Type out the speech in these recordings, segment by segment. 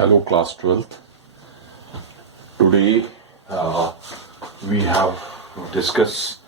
Hello class 12th. Today we have discussed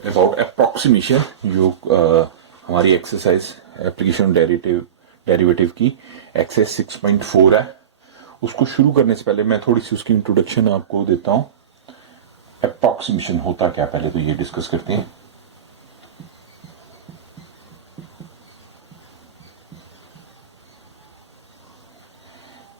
about approximation. जो हमारी exercise application derivative की exercise 6.4 है, उसको शुरू करने से पहले मैं थोड़ी सी उसकी इंट्रोडक्शन आपको देता हूँ. अप्रोक्सीमेशन होता क्या, पहले तो ये डिस्कस करते हैं.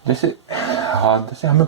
जैसे हमें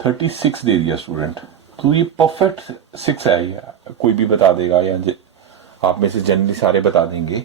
36 दे दिया स्टूडेंट, तो ये परफेक्ट 6 है, या कोई भी बता देगा, या आप में से जनरली सारे बता देंगे.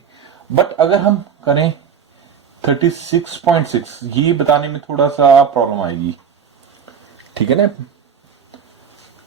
बट अगर हम करें 36.6, ये बताने में थोड़ा सा प्रॉब्लम आएगी. ठीक है ना.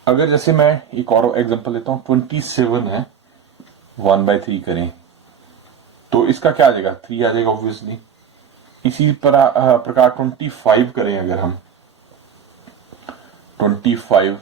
अगर जैसे मैं एक और एग्जांपल लेता हूं, 27 है, 1/3 करें तो इसका क्या आ जाएगा, 3 आ जाएगा ऑब्वियसली. इसी प्रकार 25 करें, अगर हम 25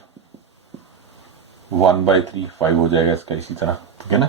1/3 5 हो जाएगा इसका, इसी तरह. ठीक है ना.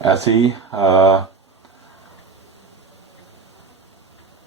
ऐसे ही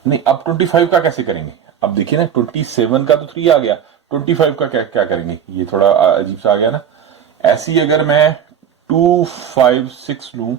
नहीं, अब 25 का कैसे करेंगे. अब देखिए ना, 27 का तो 3 आ गया, 25 का क्या करेंगे, ये थोड़ा अजीब सा आ गया ना. ऐसे ही अगर मैं 256 लूं,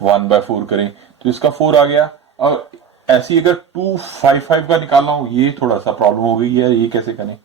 1/4 करें तो इसका 4 आ गया. और ऐसे ही अगर 255 का निकालना हो, ये थोड़ा सा प्रॉब्लम हो गई है, ये कैसे करें,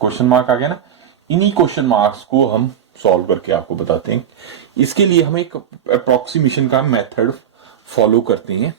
क्वेश्चन मार्क आ गया ना. इन्हीं क्वेश्चन मार्क्स को हम सॉल्व करके आपको बताते हैं. इसके लिए हम एक अप्रोक्सीमेशन का मेथड फॉलो करते हैं.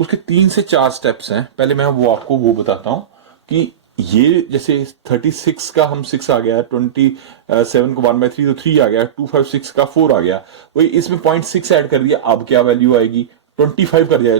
उसके 3 से 4 स्टेप्स हैं. पहले मैं आपको बताता हूं कि ये जैसे 36 का हम 6 आ गया, 27 को 1/3 तो 3 आ गया, 256 का 4 आ गया, वही इसमें 0.6 ऐड कर दिया. अब क्या वैल्यू आएगी, 25 कर दिया,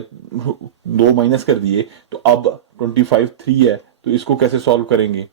2 माइनस कर दिए, तो अब 25 3 है, तो इसको कैसे सॉल्व करेंगे.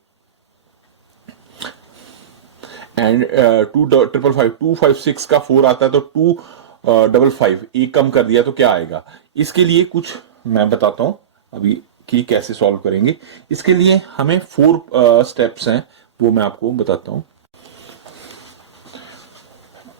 एंड 256 का 4 आता है, तो 255 एक कम कर दिया तो क्या आएगा. इसके लिए कुछ मैं बताता हूं अभी कि कैसे सॉल्व करेंगे. इसके लिए हमें 4 स्टेप्स हैं, वो मैं आपको बताता हूं.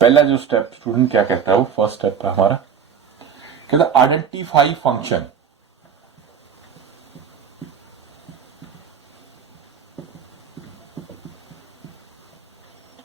पहला जो स्टेप स्टूडेंट क्या कहता है, वो फर्स्ट स्टेप है हमारा, कहता है आइडेंटिफाई फंक्शन.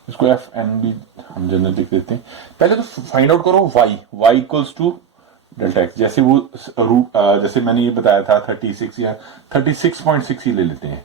इसको एफ एन भी हम जनरल लिख देते हैं. पहले तो फाइंड आउट करो y equals to delta x. जैसे वो जैसे मैंने ये बताया था 36 या 36.6 ही ले लेते हैं,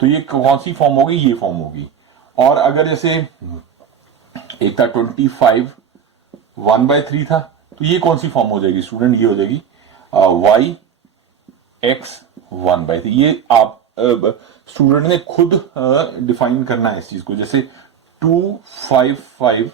तो ये कौन सी फॉर्म होगी, ये फॉर्म होगी. और अगर जैसे एक था 25 1/3 था, तो ये कौन सी फॉर्म हो जाएगी स्टूडेंट, ये हो जाएगी y x 1/3. ये आप स्टूडेंट ने खुद डिफाइन करना है इस चीज को. जैसे 255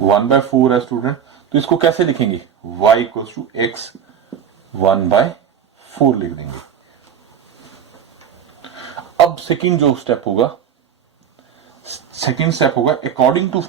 1/4 है स्टूडेंट, तो इसको कैसे लिखेंगे, y इक्वल्स टू x 1/4 लिख देंगे. अब सेकंड जो स्टेप होगा, according to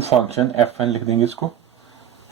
function f n लिख देंगे इसको.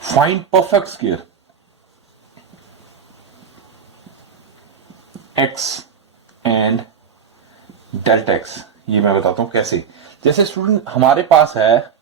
Find perfect square x and delta x. ये मैं बताता हूं कैसे. जैसे स्टूडेंट हमारे पास है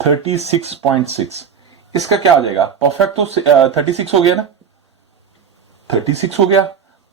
36.6, इसका क्या आ जाएगा, परफेक्ट तो 36 हो गया ना, 36 हो गया,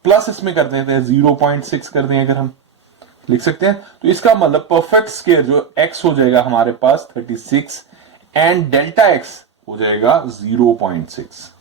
प्लस इसमें कर देते हैं 0.6 कर दें, अगर हम लिख सकते हैं. तो इसका मतलब परफेक्ट स्क्वायर जो x हो जाएगा हमारे पास 36 एंड डेल्टा x हो जाएगा 0.6.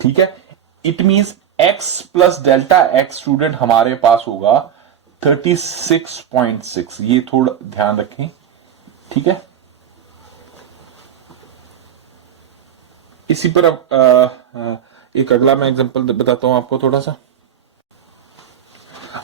ठीक है. It means x plus delta x student हमारे पास होगा 36.6. ये थोड़ा ध्यान रखें. ठीक है. इसी पर अब एक अगला मैं एग्जांपल बताता हूं आपको थोड़ा सा.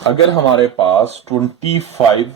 अगर हमारे पास 25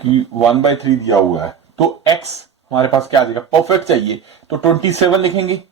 की 1/3 दिया हुआ है, तो x हमारे पास क्या आ जाएगा, परफेक्ट चाहिए, तो 27 लिखेंगे.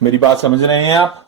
मेरी बात समझ रहे हैं आप,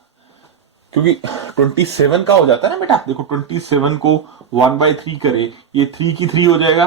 क्योंकि 27 का हो जाता है ना बेटा. देखो 27 को 1/3 करे, ये 3 की 3 हो जाएगा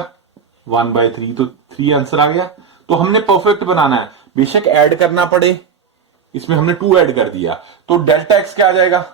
1/3, तो 3 आंसर आ गया. तो हमने परफेक्ट बनाना है, बेशक ऐड करना पड़े, इसमें हमने 2 ऐड कर दिया, तो डेल्टा एक्स क्या आ जाएगा,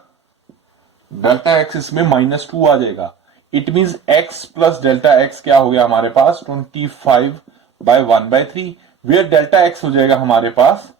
डेल्टा एक्स इसमें -2 आ जाएगा. It means x plus delta x क्या हो गया हमारे पास 25/1/3, वेयर डेल्टा एक्स हो जाएगा हमारे पास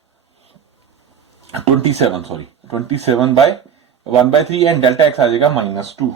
27 सॉरी 27/1/3 एंड डेल्टा एक्स आ जाएगा -2।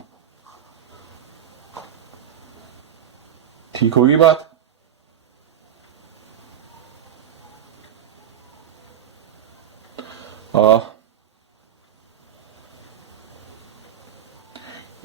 ठीक होगी बात।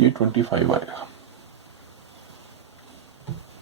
ये 25 आएगा,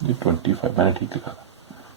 ये 25 मैंने ठीक लिखा था,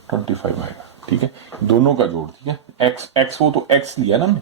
25 आएगा। ठीक है, दोनों का जोड़। ठीक है, एक्स वो तो एक्स लिया ना हमने,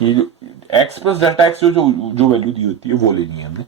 ये जो एक्स प्लस डेल्टा एक्स जो जो जो वैल्यू दी होती है वो लेनी है हमने।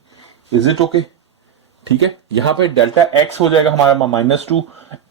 Is it okay? ठीक है, यहां पे डेल्टा एक्स हो जाएगा हमारा -2,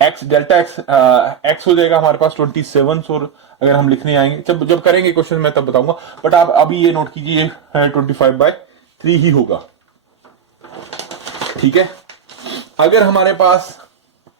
एक्स डेल्टा एक्स एक्स हो जाएगा हमारे पास 27। और अगर हम लिखने आएंगे जब जब करेंगे क्वेश्चन मैं तब बताऊंगा, बट आप अभी ये नोट कीजिए 25/3 ही होगा। ठीक है, अगर हमारे पास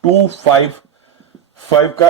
255 का,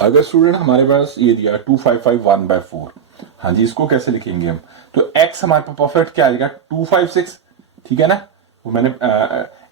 अगर स्टूडेंट हमारे पास ये दिया 2551/4, हाँ जी, इसको कैसे लिखेंगे हम? तो x हमारे पास परफेक्ट क्या आ जाएगा 256। ठीक है ना, वो मैंने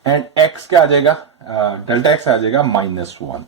एंड x क्या आ जाएगा, डेल्टा x आ जाएगा -1।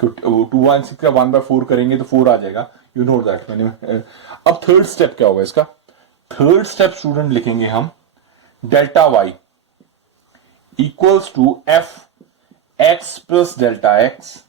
216 का 1/4 करेंगे तो 4 आ जाएगा, यू नो दैट। मैंने अब थर्ड स्टेप क्या होगा इसका? थर्ड स्टेप स्टूडेंट लिखेंगे हम delta y equals to F x plus delta X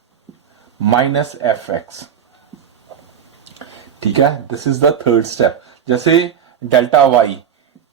minus F X. ठीक है, this is the third step. जैसे delta Y,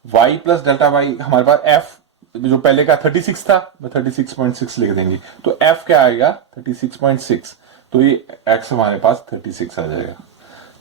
Y plus delta Y हमारे पास एफ जो पहले का 36 था, 36.6 लिख देंगे, तो एफ क्या आएगा 36.6, तो ये एक्स हमारे पास 36 आ जाएगा।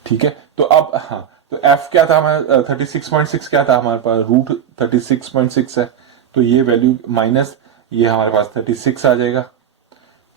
ठीक है, तो अब हाँ, तो एफ क्या था हमारे 36.6 क्या था हमारे पास, रूट 36.6 है, तो ये वैल्यू माइनस ये हमारे पास 36 आ जाएगा।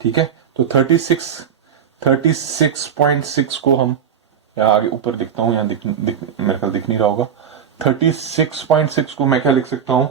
ठीक है, तो 36.6 को हम यहाँ आगे ऊपर लिखता हूं, यहाँ मेरे ख्याल दिख नहीं रहा होगा। 36.6 को मैं क्या लिख सकता हूं,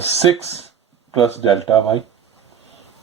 6 प्लस डेल्टा वाई।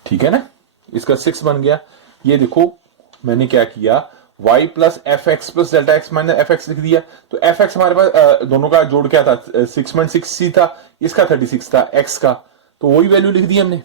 ठीक है ना, इसका 6 बन गया। ये देखो मैंने क्या किया, y plus f x plus delta X minus F x लिख दिया। तो एफ एक्स हमारे पास दोनों का जोड़ क्या था 6.6 था, इसका 36 था x का, तो वही वैल्यू लिख दी हमने।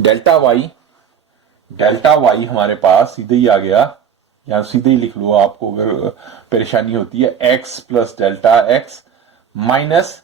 डेल्टा वाई हमारे पास सीधे ही आ गया, यहां सीधे ही लिख लो आपको अगर परेशानी होती है, x plus delta X minus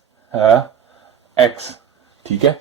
x. ठीक है,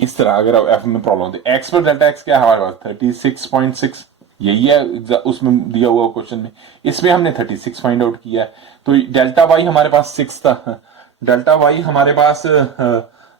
इस तरह अगर एफ में प्रॉब्लम होती है, एक्स प्लस डेल्टा एक्स क्या है हमारे पास 36.6, यही है उसमें दिया हुआ क्वेश्चन में, इसमें हमने 36 फाइंड आउट किया है। तो डेल्टा वाई हमारे पास 6 था, डेल्टा वाई हमारे पास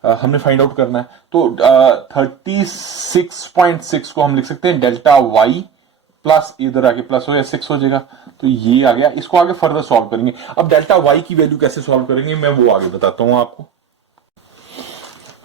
हमने फाइंड आउट करना है, तो 36.6 को हम लिख सकते हैं डेल्टा वाई प्लस इधर आके प्लस हो या 6 हो जाएगा, तो ये आ गया। इसको आगे फर्दर सॉल्व करेंगे। अब डेल्टा वाई की वैल्यू कैसे सॉल्व करेंगे मैं वो आगे बताता हूं आपको।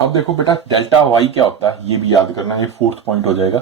अब देखो बेटा, डेल्टा वाई क्या होता है ये भी याद करना, ये फोर्थ पॉइंट हो जाएगा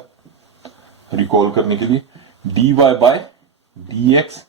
रिकॉल करने के लिए। D Y by D x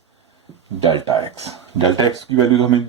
delta x, delta x की वैल्यू तो हमें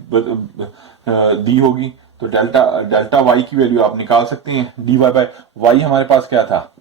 दी होगी, तो डेल्टा वाई की वैल्यू आप निकाल सकते हैं। डी वाई बाय वाई हमारे पास क्या था,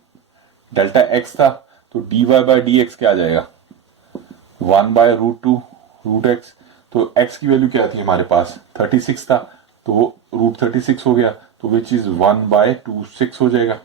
डेल्टा एक्स था, तो D Y by D x क्या आ जाएगा 1/√2 रूट एक्स। तो एक्स की वैल्यू क्या थी हमारे पास 36 था, तो रूट 36 हो गया, तो विच इज 1/26 हो जाएगा।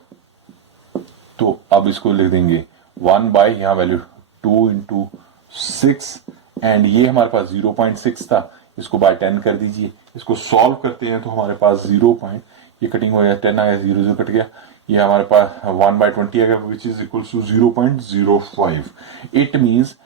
तो अब इसको लिख देंगे 1 यहां वैल्यू 2 इंटू 6 एंड ये हमारे पास 0.6 था, इसको बाय 10 कर दीजिए। इसको सॉल्व करते हैं तो हमारे पास 0. ये कटिंग हो गया 10 आया, 0 कट गया, ये हमारे पास 1/20 आ गया which is equal to 0.05। It means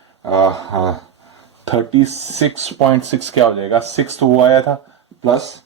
36.6 क्या हो जाएगा, 6 तो वो आया था प्लस,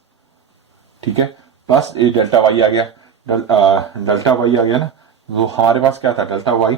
ठीक है, प्लस ये डेल्टा वाई आ गया, डेल्टा वाई आ गया ना, तो हमारे पास क्या था delta y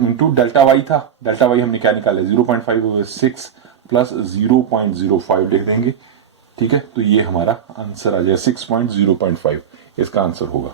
into delta y था, डेल्टा वाई हमने क्या निकाला 0.5, 6 प्लस 0.05 लिख देंगे। ठीक है, तो ये हमारा आंसर आ जाएगा 6.0.5 इसका आंसर होगा।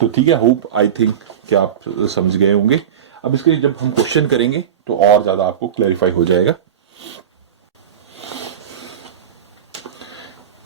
तो ठीक है, होप आई थिंक कि आप समझ गए होंगे। अब इसके जब हम क्वेश्चन करेंगे तो और ज्यादा आपको क्लैरिफाई हो जाएगा।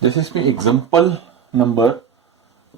जैसे इसमें एग्जांपल नंबर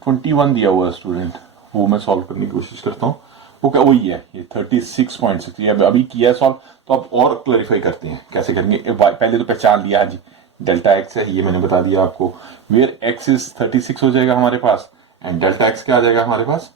21 दिया हुआ है स्टूडेंट, वो मैं सॉल्व करने की कोशिश करता हूं। वो क्या वही है, ये 36.6 ये अभी किया है सॉल्व, तो अब और क्लैरिफाई करते हैं कैसे करेंगे। पहले तो पहचान लिया है जी, डेल्टा एक्स है, ये मैंने बता दिया आपको, वेयर एक्स इज 36 हो जाएगा हमारे पास एंड डेल्टा एक्स क्या आ जाएगा हमारे पास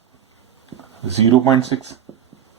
0.6।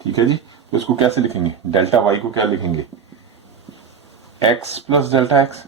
ठीक है जी, तो इसको कैसे लिखेंगे, डेल्टा वाई को क्या लिखेंगे, एक्स प्लस डेल्टा एक्स,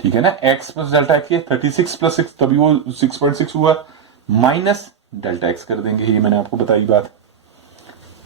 ठीक है ना, x plus delta x, 36 plus 6 तभी वो 6.6 हुआ, माइनस डेल्टा एक्स कर देंगे, ये मैंने आपको बताई बात,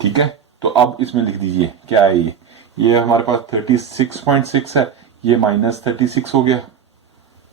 ठीक है। तो अब इसमें लिख दीजिए क्या है, ये हमारे पास 36.6 है, ये माइनस 36 हो गया,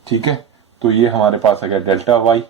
ठीक है। तो ये हमारे पास आ गया delta Y,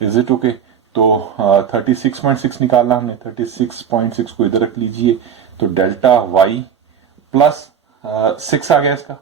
is it okay. तो 36.6 निकालना हमने, 36.6 को इधर रख लीजिए, तो डेल्टा वाई प्लस 6 आ गया, इसका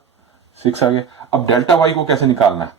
6 आ गया। अब डेल्टा वाई को कैसे निकालना है,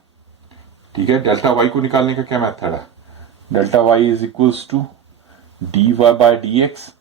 ठीक है, डेल्टा वाई को निकालने का क्या मेथड है, delta Y is equals to D Y by D x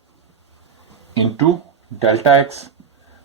into delta x.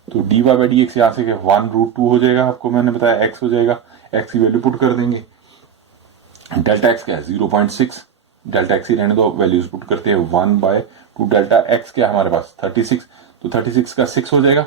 तो D Y by D X यहां से 1√2 हो जाएगा, आपको मैंने बताया एक्स हो जाएगा, एक्स की वैल्यू पुट कर देंगे, डेल्टा एक्स क्या है 0.6, डेल्टा एक्स ही रहने दो, वैल्यूज पुट करते हैं 1/2, डेल्टा एक्स क्या है हमारे पास 36, तो 36 का 6 हो जाएगा।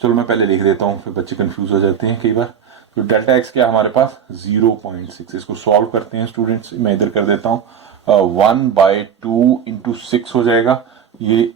चलो मैं पहले लिख देता हूं, फिर बच्चे कंफ्यूज हो जाते हैं कई बार। तो डेल्टा एक्स क्या है हमारे पास 0.6, इसको सॉल्व करते हैं स्टूडेंट्स, मैं इधर कर देता हूं, 1/2 इंटू 6 हो जाएगा, ये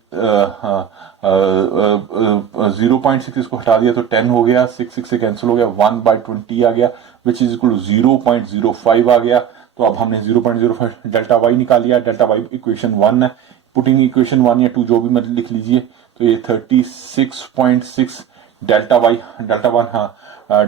0.6 इसको हटा दिया तो 10 हो गया, 6 से कैंसिल हो गया, 1/20 आ गया, विच इज इक्वल टू 0.05 आ गया। तो अब हमने 0.05 डेल्टा वाई निकाल लिया, डेल्टा वाई इक्वेशन 1 है, पुटिंग इक्वेशन 1 या 2 जो भी मत लिख लीजिए, तो ये 36.6 डेल्टा वाई, डेल्टा वन, हाँ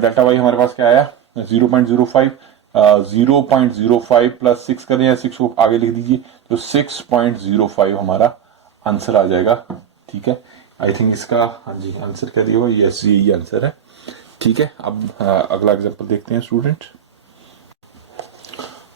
डेल्टा वाई हमारे पास क्या आया 0.05, 0.05 प्लस 6 करें या 6 को आगे लिख दीजिए, तो 6.05 हमारा आंसर आ जाएगा, ठीक है। आई थिंक इसका, हाँ जी आंसर क्या दिया हुआ, यस यही आंसर है, ठीक है। अब अगला एग्जांपल देखते हैं स्टूडेंट,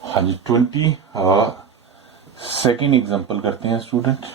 हाँ जी 22nd एग्जांपल करते हैं स्टूडेंट।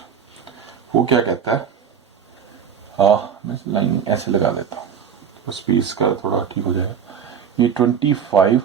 वो क्या कहता है, मैं लाइन ऐसे लगा देता हूँ तो स्पेस का थोड़ा ठीक हो जाएगा। ये 25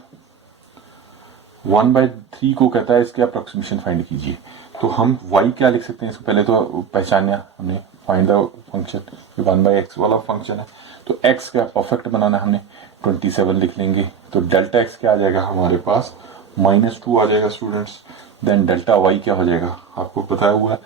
1/3 को कहता है इसके अप्रोक्सीमेशन फाइंड कीजिए। तो हम y क्या लिख सकते हैं, इसको पहले तो पहचाना हमने, फाइंड द फंक्शन, 1/x वाला फंक्शन है, तो x का परफेक्ट बनाना हमने 27 लिख लेंगे, तो डेल्टा x क्या आ जाएगा हमारे पास -2 आ जाएगा स्टूडेंट्स। देन डेल्टा y क्या हो जाएगा, आपको पता हुआ है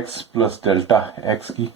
x प्लस डेल्टा x की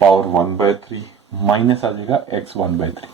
पावर 1/3 माइनस आ जाएगा x 1/3,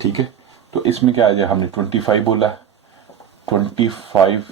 ठीक है। तो इसमें क्या आ जाएगा, हमने 25 बोला है, 25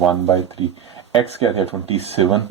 1/3, x क्या था 27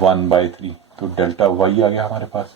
1/3, तो डेल्टा y आ गया हमारे पास।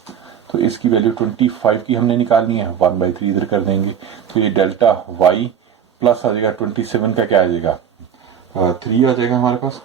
तो इसकी वैल्यू 25 की हमने निकालनी है, 1/3 इधर कर देंगे, तो ये डेल्टा y प्लस आ जाएगा 27 का क्या आ जाएगा 3 आ जाएगा हमारे पास,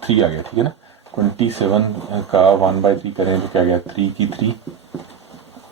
3 आ गया, ठीक है ना। 27 का 1/3 करें तो क्या गया 3 की 3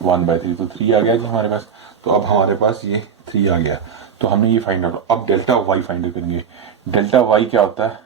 1/3, तो 3 आ गया जी हमारे पास। तो अब हमारे पास ये 3 आ गया, तो हमने ये फाइंड आउट, अब डेल्टा वाई फाइंड करेंगे। डेल्टा वाई क्या होता है,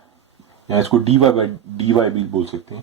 या इसको डी वाई भी बोल सकते हैं,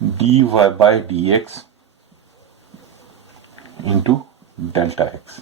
d Y by D x into delta x,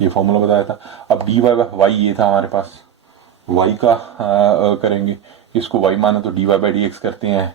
ये फॉर्मूला बताया था। अब डी वाई बाई वाई ये था हमारे पास, वाई का करेंगे, इसको वाई माना तो D Y by D x करते हैं।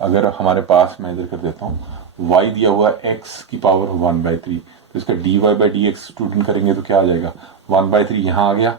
अगर हमारे पास, मैं इधर कर देता हूँ, y दिया हुआ x की पावर 1/3, तो इसका dy by D x student करेंगे तो क्या आ जाएगा 1/3 यहाँ आ गया,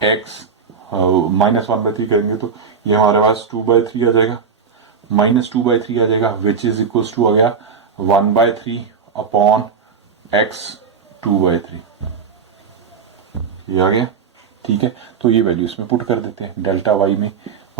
x माइनस 1/3 करेंगे तो ये हमारे पास 2/3 आ जाएगा, -2/3 आ जाएगा, विच इज इक्वल्स टू आ गया 1/3 अपॉन x 2/3, ये आ गया, ठीक है। तो ये वैल्यू इसमें पुट कर देते हैं, डेल्टा y में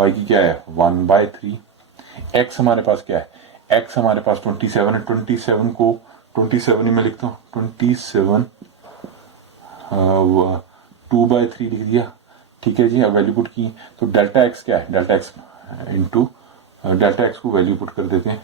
y की क्या है 1/3, x हमारे पास क्या है, x हमारे पास 27 है, 27 को 27 ही मैं लिखता हूँ, 27 2/3 लिख दिया, ठीक है जी। अब वैल्यू पुट की, तो डेल्टा x क्या है, delta x into delta x को वैल्यू पुट कर देते हैं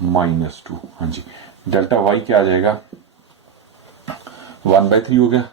-2, हाँ जी। डेल्टा y क्या आ जाएगा 1/3 हो गया,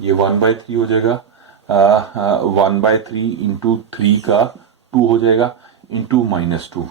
ये 1/3 हो जाएगा, 1/3 इंटू 3 का 2 हो जाएगा, इंटू -2,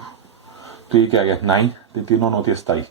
तो ये क्या गया 9, तो तीनों होती है 27,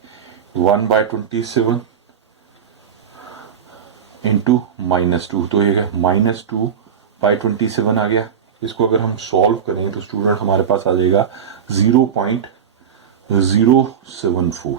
1/27 इंटू -2, तो ये -2/27 आ गया। इसको अगर हम सॉल्व करें तो स्टूडेंट हमारे पास आ जाएगा 0.074,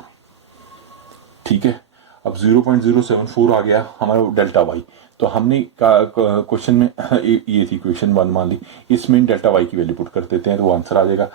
ठीक है। अब 0.074 आ गया हमारा डेल्टा वाई, तो हमने क्वेश्चन में ये थी क्वेश्चन 1 मान ली, इसमें डेल्टा वाई की वैल्यू पुट कर देते हैं तो वो आंसर आ जाएगा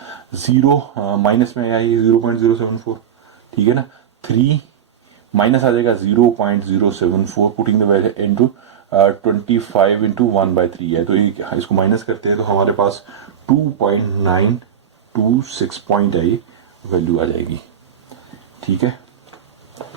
0 माइनस में आया ये 0.074, ठीक है ना। 3 माइनस आ जाएगा 0.074, putting the value into 25 into 1/3 है, तो ये इसको माइनस करते हैं तो हमारे पास 2.926 पॉइंट है, ये वैल्यू आ जाएगी, ठीक है।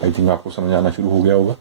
आई थिंक आपको समझ आना शुरू हो गया होगा।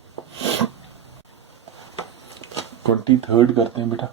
23rd करते हैं बेटा।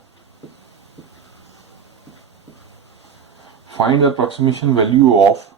Find the approximation value of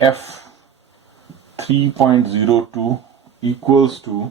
f 3.02 equals to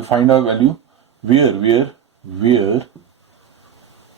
find out value where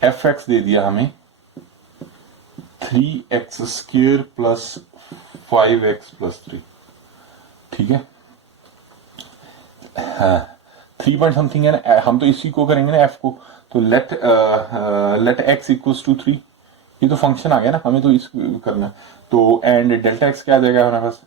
fx दे दिया हमें 3x² प्लस 5x प्लस 3, ठीक है। हाँ 3 पॉइंट समथिंग है ना, हम तो इसी को करेंगे ना f को, तो लेट x इक्वल्स टू 3, ये तो फंक्शन आ गया ना, हमें तो इस करना है। तो एंड डेल्टा x क्या आ जाएगा हमारे पास,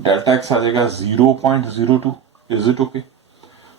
डेल्टा x आ जाएगा 0.02, इज इट ओके।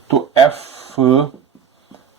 तो f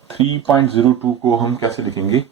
3.02 को हम कैसे लिखेंगे,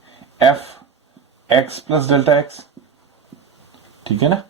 f x plus delta x, ठीक है ना,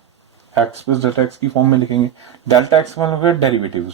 x प्लस डेल्टा x की फॉर्म में लिखेंगे। डेल्टा x मतलब डेरिवेटिव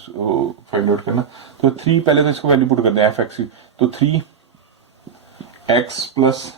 फाइंड आउट करना, तो 3 पहले तो इसको वैल्यू पुट करते हैं f(x) की, तो 3x प्लस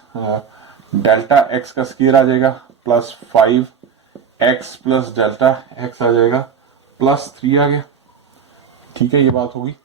डेल्टा x का स्क्वायर आ जाएगा plus 5x plus delta x आ जाएगा प्लस 3 आ गया, ठीक है, ये बात होगी।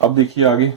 अब देखिए आगे,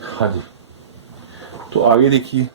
हाँ जी, तो आगे देखिए,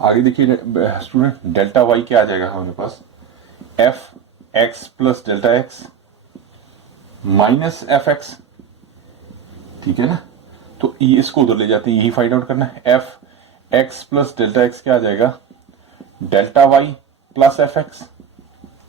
आगे देखिए स्टूडेंट, डेल्टा वाई क्या आ जाएगा हमारे पास, F x plus delta X minus F X, ठीक है ना। तो ये इसको उधर ले जाते हैं, यही फाइंड आउट करना है। F x plus delta x क्या आ जाएगा, delta y plus f x.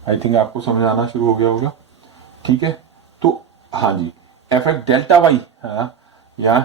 I think आपको समझ आना शुरू हो गया होगा, ठीक है। तो हाँ जी, एफ एक्स डेल्टा वाई, हाँ या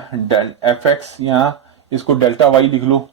एफ एक्स, यहाँ इसको डेल्टा वाई लिख लो,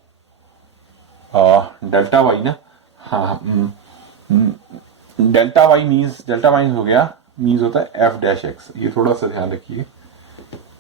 डेल्टा वाई ना, हाँ डेल्टा वाई मीन्स हो गया, मीन्स होता है एफ डैश एक्स, ये थोड़ा सा ध्यान रखिए,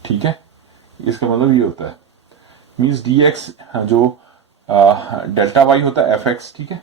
ठीक है। इसका मतलब ये होता है मीन्स डी एक्स जो डेल्टा वाई होता है एफ एक्स, ठीक है।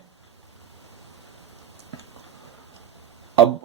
अब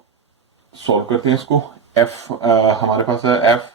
सॉल्व करते हैं इसको, एफ हमारे पास है एफ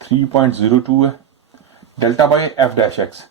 3.02 है, delta by F dash x,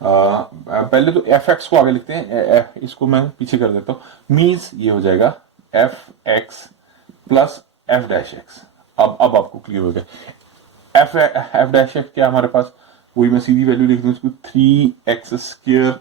पहले तो एफ एक्स को आगे लिखते हैं, इसको मैं पीछे कर देता हूं, मीन्स ये हो जाएगा F x plus F dash x. अब आपको क्लियर हो गया, एफ डैश एक्स क्या हमारे पास, वही मैं सीधी वैल्यू लिख दूं इसको, 3x²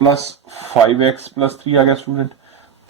प्लस 5x प्लस 3 आ गया student,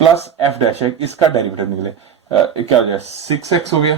plus F dash x, इसका डेरिवेटिव निकले, क्या हो जाए 6x हो गया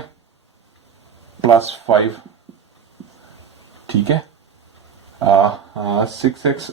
प्लस 5, ठीक है, 6x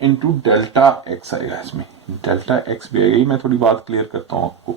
इंटू डेल्टा एक्स आएगा, इसमें डेल्टा एक्स भी आएगा। मैं थोड़ी बात क्लियर करता हूं आपको,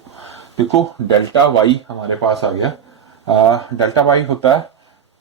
देखो डेल्टा वाई हमारे पास आ गया, डेल्टा वाई होता है,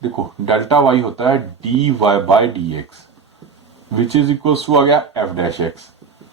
देखो डेल्टा वाई होता है D Y by D X which is equal to आ गया एफ डैश एक्स,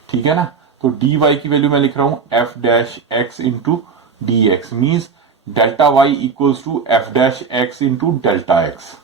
ठीक है ना। तो डी वाई की वैल्यू मैं लिख रहा हूं f dash x into d x, means delta y equals to f dash x into delta x.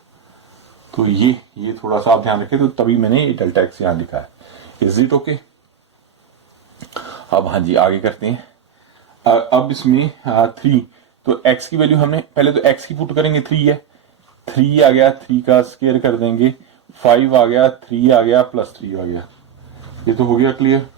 तो ये थोड़ा सा आप ध्यान रखें, तो तभी मैंने ये डेल्टा एक्स यहां लिखा है, इज इट ओके। अब हाँ जी आगे करते हैं, अब इसमें 3, तो x की वैल्यू हमने पहले तो x की पुट करेंगे, 3 है, 3 आ गया, 3 का स्क्वायर कर देंगे, 5 आ गया, 3 आ गया प्लस 3 आ गया, ये तो हो गया क्लियर,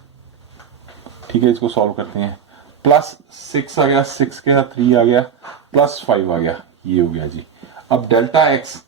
ठीक है। इसको सॉल्व करते हैं, प्लस 6 आ गया, 6 के साथ 3 आ गया, प्लस 5 आ गया, ये हो गया जी। अब डेल्टा एक्स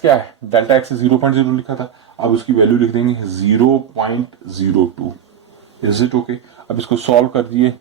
क्या है, डेल्टा एक्स 0.0 लिखा था, अब उसकी वैल्यू लिख देंगे 0.02, इज इट ओके। अब इसको सॉल्व कर दिए,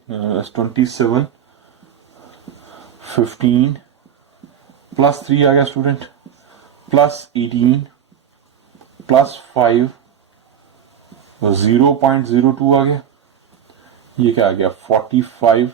27 15 प्लस 3 आ गया स्टूडेंट, प्लस 18 प्लस 5 0.02 आ गया, ये क्या आ गया 45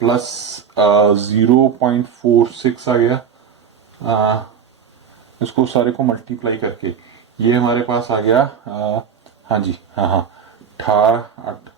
प्लस 0.46 आ गया, इसको सारे को मल्टीप्लाई करके ये हमारे पास आ गया हाँ जी, हाँ 8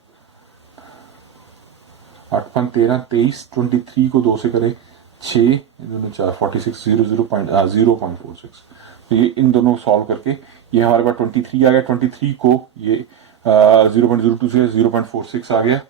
8 5 13 23, 23 को 2 से करें 6 दोनों 4 46 0.46। तो ये इन दोनों सॉल्व करके ये हमारे पास 23 आ गया। 23 को ये 0.02 से 0.46 आ गया,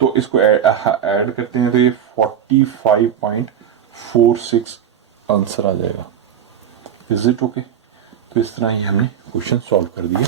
तो इसको ऐड करते हैं तो ये 45.46 आंसर आ जाएगा। Is it okay? तो इस तरह ही हमने क्वेश्चन सॉल्व कर दिया।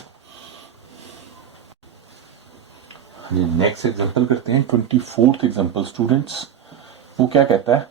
नेक्स्ट एग्जांपल करते हैं, 24th एग्जांपल स्टूडेंट्स। वो क्या कहता है,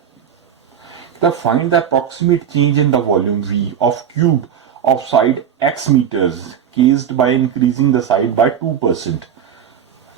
find the approximate change in the volume V of cube of side x meters cased by increasing the side by 2%।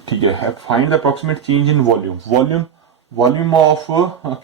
ठीक है, find the approximate change in volume. Volume of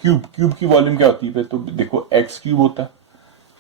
cube की volume क्या होती है? तो देखो x क्यूब होता है,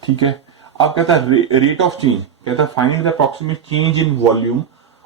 ठीक है। अब कहता है रेट ऑफ चेंज, कहता है find the approximate change in volume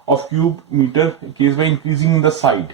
of cube meter case by increasing the side.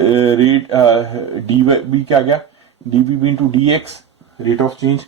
Rate d क्या गया, dv into d x, rate of change.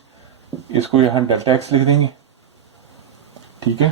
इसको यहां डेल्टा एक्स लिख देंगे, ठीक है।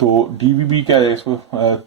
तो dvb क्या है, इसको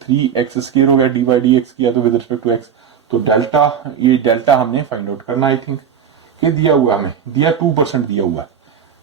3x स्क्वायर हो गया, डी बाई डी एक्स किया तो विद रिस्पेक्ट टू एक्स। तो डेल्टा, ये डेल्टा हमने फाइंड आउट करना। आई थिंक ये दिया हुआ हमें, दिया 2% दिया हुआ है,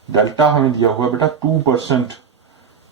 डेल्टा हमें दिया हुआ बेटा 2%।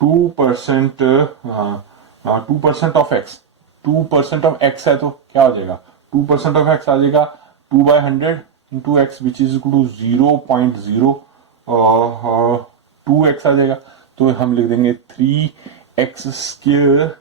2% ऑफ एक्स, 2% ऑफ एक्स है तो क्या हो जाएगा, 2% ऑफ एक्स आ जाएगा 2/100 into x which is equal to 0.02x आ जाएगा। तो हम लिख देंगे 3x स्क्वायर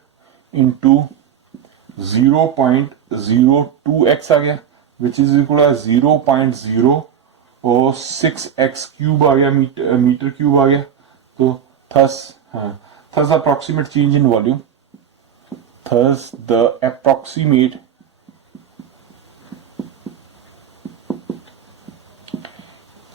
इंटू 0.02x आ गया which is equal to 0.06x cube आ गया, मीटर क्यूब आ गया। तो thus approximate change in volume, thus the approximate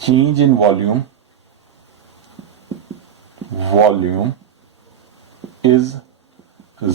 change in volume is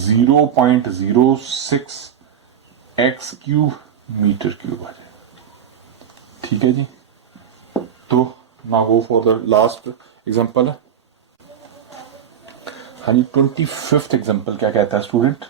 0.06 x cube metre cube आ जाएगा, ठीक है जी। तो now go for the last example। हाँ जी, 25th एग्जाम्पल क्या कहता है student,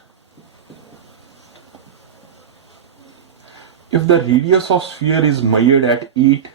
if the radius of sphere is measured at 8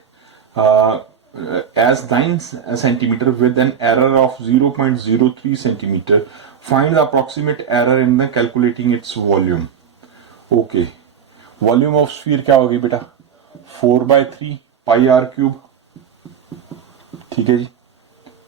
as 9 centimeter with an error of 0.03 centimeter, find the approximate error in the calculating its volume। okay, volume of sphere क्या होगी बेटा, 4/3 पाई are cube, ठीक है जी।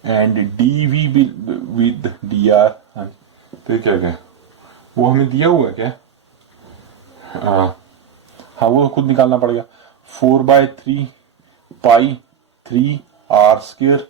And dv with dr, तो क्या क्या वो हमें दिया हुआ है क्या, हाँ वो खुद निकालना पड़ेगा। 4/3 पाई 3 आर स्क्वायर,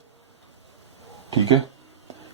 ठीक है।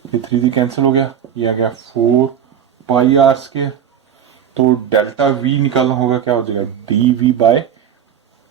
ये 3 कैंसिल हो गया, ये आ गया 4 पाई आर स्क्वायर। तो डेल्टा v निकालना होगा, क्या हो जाएगा dv by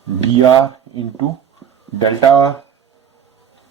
dr into delta r,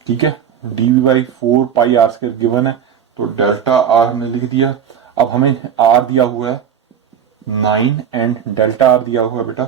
ठीक है। dv by 4 pi r square given है, तो डेल्टा आर हमने लिख दिया। अब हमें आर दिया हुआ है 9 एंड डेल्टा आर दिया हुआ है बेटा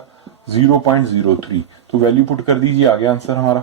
0.03, तो वैल्यू पुट कर दीजिए, आ गया आंसर हमारा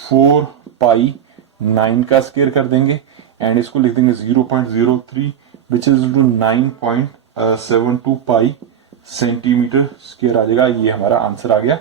4 पाई 9 का स्क्वायर कर देंगे एंड इसको लिख देंगे 0.03 which is two 9.72 pi centimetre square आ जाएगा। ये हमारा आंसर आ गया।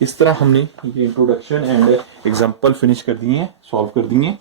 इस तरह हमने ये इंट्रोडक्शन एंड एग्जांपल फिनिश कर दिए हैं, सॉल्व कर दिए,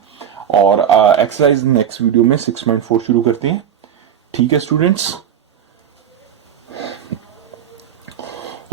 और एक्सरसाइज नेक्स्ट वीडियो में 6.4 शुरू करते हैं, ठीक है स्टूडेंट्स।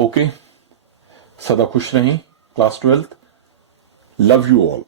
ओके, सदा खुश रहें। Class 12th, love you all.